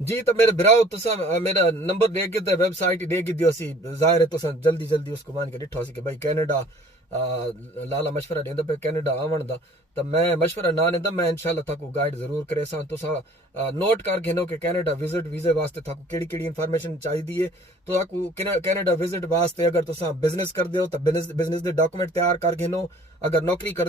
जी तो मेरे भराओ तुसा मेरा नंबर दे के ते वेबसाइट दे के दियो सी जाहिर है तुसा जल्दी जल्दी उसको मान के डिठो सी कि भाई कनाडा लाला मशवरा देंदा पे कनाडा आवन दा। तो मैं मशवरा ना देंदा, मैं इंशाल्लाह थाको गाइड जरूर करे सा। तुसा नोट कर घेनो कि कनाडा विजिट वीजे वास्ते थाको केड़ी केड़ी इंफॉर्मेशन चाहिए। तो थाको कनाडा विजिट वास्ते अगर तुसा बिजनेस कर दो तो बिजनेस दे डॉक्यूमेंट तैयार कर घेनो। अगर नौकरी कर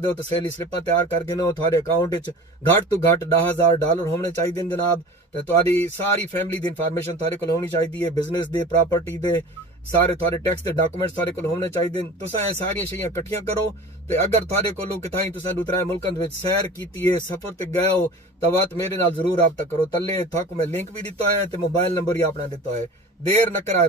दो तो सैलरी स्लिपां तैयार कर घेनो। थोड़े अकाउंट च घट तो घट $10,000 होने चाहिए जनाब। तो तुहाडी सारी फैमिली दी इंफॉर्मेशन थारे कोल होनी चाहिए, बिजनेस दे प्रॉपर्टी दे सारे थोड़े टैक्स के डॉक्यूमेंट्स थारे कोल होने चाहिए। तुसा ये सारी चीज़ां कट्ठियां करो। तो अगर थारे कोलों किथाई तुसा दूसरे मुल्कन विच सैर कीती है, सफर ते गए हो, तो बात मेरे नाल जरूर रब्ता करो। तले थाको मैं लिंक भी दिता है, तो मोबाइल नंबर ही अपना दिता है। देर न कराए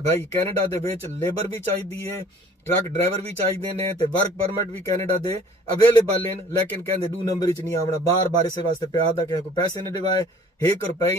भाई, कैनेडा दे विच लेबर भी चाहिए है, ट्रक ड्राइवर भी चाहिए ने, ते वर्क परमिट भी कैनेडा दे अवेलेबल हैं। लेकिन कहते 2 नंबर च नहीं आवना, बार बार इस वास्ते प्यार दा कि पैसे नहीं दिवाए, 1 रुपए